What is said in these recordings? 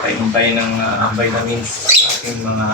painom tayo ng vitamins sa ating mga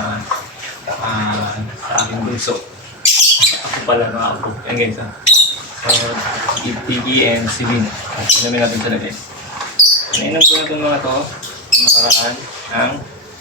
sa ating bunso. Ako pala mga apo. Yan guys ha. Tiggy and Celine. Namin natin sila guys. Nainom ko na itong mga to. Nakaraan ng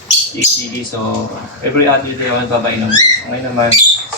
Tiggy. So, every other day ako nagpapainom. Ngayon naman,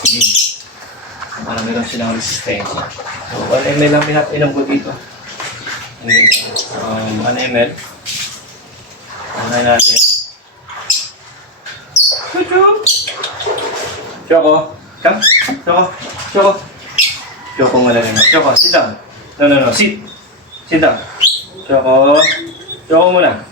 Celine. Para meron silang resistensya. So, 1 ml lang pinapainom ko dito. Okay. 1 ml. Ano natin? Chuchu! Choco! Come! Choco! Choco! Choco mo lang yun. Choco, sit down. No. Sit! Sit down. Choco! Choco muna.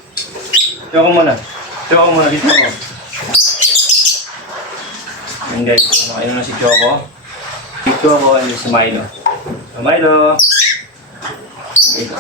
Choco muna. Choco muna. Dito ako. Yan guys. Nakaino na si Choco. Si Choco and si Milo. Milo! Ito.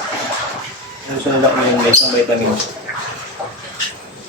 Susunod ako yun guys ng vitamins.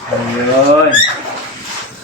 Ayun.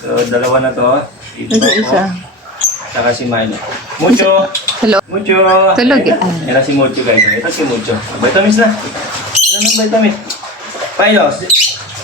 So, dalawa na to. Ito Isa. Saka si Milo. Mucho! Hello. Mucho! Tulog. Yan na si Mucho guys. Ito si Mucho. Vitamins na. Yan ang vitamin. Milo,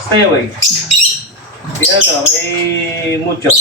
stay away. Yan ito kay Mucho.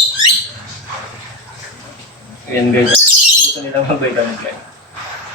Yan guys. Gusto nila mag-vitamins guys.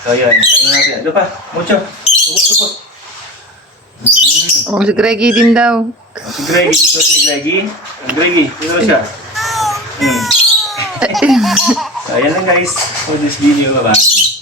So yan. Paano natin. Ito pa. Mucho. Subos. Oh, si Greggy din daw. Si Greggy. Gusto rin ni Greggy. Greggy. Dito siya. So, ayan lang guys for this video. Bye-bye.